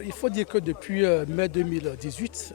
Alors, il faut dire que depuis mai 2018,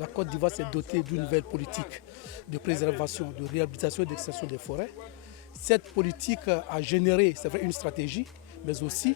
la Côte d'Ivoire s'est dotée d'une nouvelle politique de préservation, de réhabilitation et d'extension des forêts. Cette politique a généré, c'est vrai, une stratégie, mais aussi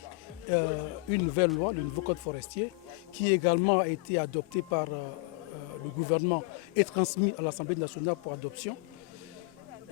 une nouvelle loi, le nouveau code forestier, qui également a été adopté par le gouvernement et transmis à l'Assemblée nationale pour adoption.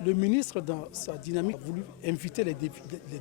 Le ministre, dans sa dynamique, a voulu inviter les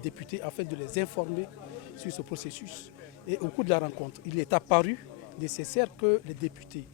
députés afin de les informer sur ce processus. Et au cours de la rencontre, il est apparu nécessaire que les députés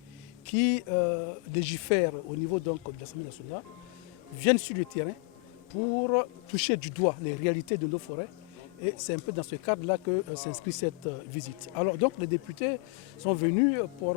qui légifèrent au niveau donc, de l'Assemblée nationale viennent sur le terrain pour toucher du doigt les réalités de nos forêts. Et c'est un peu dans ce cadre-là que s'inscrit cette visite. Alors donc les députés sont venus pour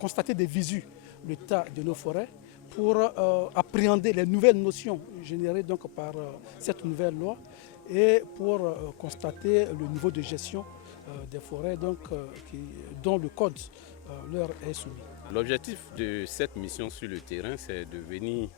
constater des visus l'état de nos forêts, pour appréhender les nouvelles notions générées donc par cette nouvelle loi et pour constater le niveau de gestion des forêts donc, dont le code leur est soumis. L'objectif de cette mission sur le terrain, c'est de venir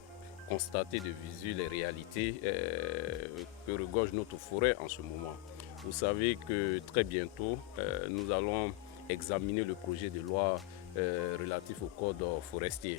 constater de visu les réalités que regorge notre forêt en ce moment. Vous savez que très bientôt, nous allons examiner le projet de loi relatif au code forestier.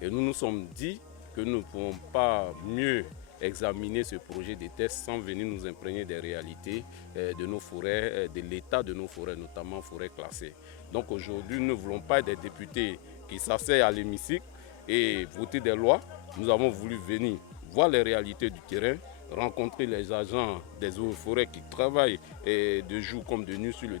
Et nous nous sommes dit que nous ne pouvons pas mieux examiner ce projet de texte sans venir nous imprégner des réalités de nos forêts, de l'état de nos forêts, notamment forêts classées. Donc aujourd'hui, nous ne voulons pas être des députés qui s'asseyent à l'hémicycle et voter des lois. Nous avons voulu venir voir les réalités du terrain, rencontrer les agents des eaux et forêts qui travaillent de jour comme de nuit sur le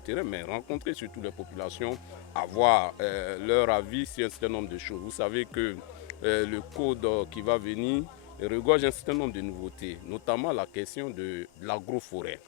terrain, mais rencontrer surtout les populations, avoir leur avis sur un certain nombre de choses. Vous savez que le code qui va venir regorge un certain nombre de nouveautés, notamment la question de l'agroforêt.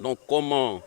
Donc comment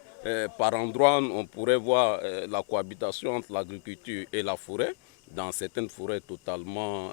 par endroits on pourrait voir la cohabitation entre l'agriculture et la forêt, dans certaines forêts totalement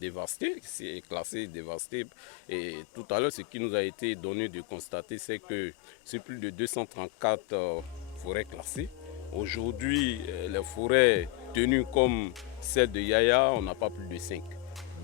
dévastées, c'est classé dévasté. Et tout à l'heure, ce qui nous a été donné de constater, c'est que c'est plus de 234 forêts classées. Aujourd'hui, les forêts tenues comme celle de Yaya, on n'a pas plus de 5.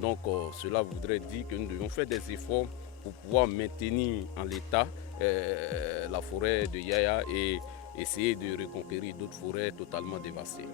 Donc cela voudrait dire que nous devons faire des efforts pour pouvoir maintenir en l'état la forêt de Yaya et essayer de reconquérir d'autres forêts totalement dévastées.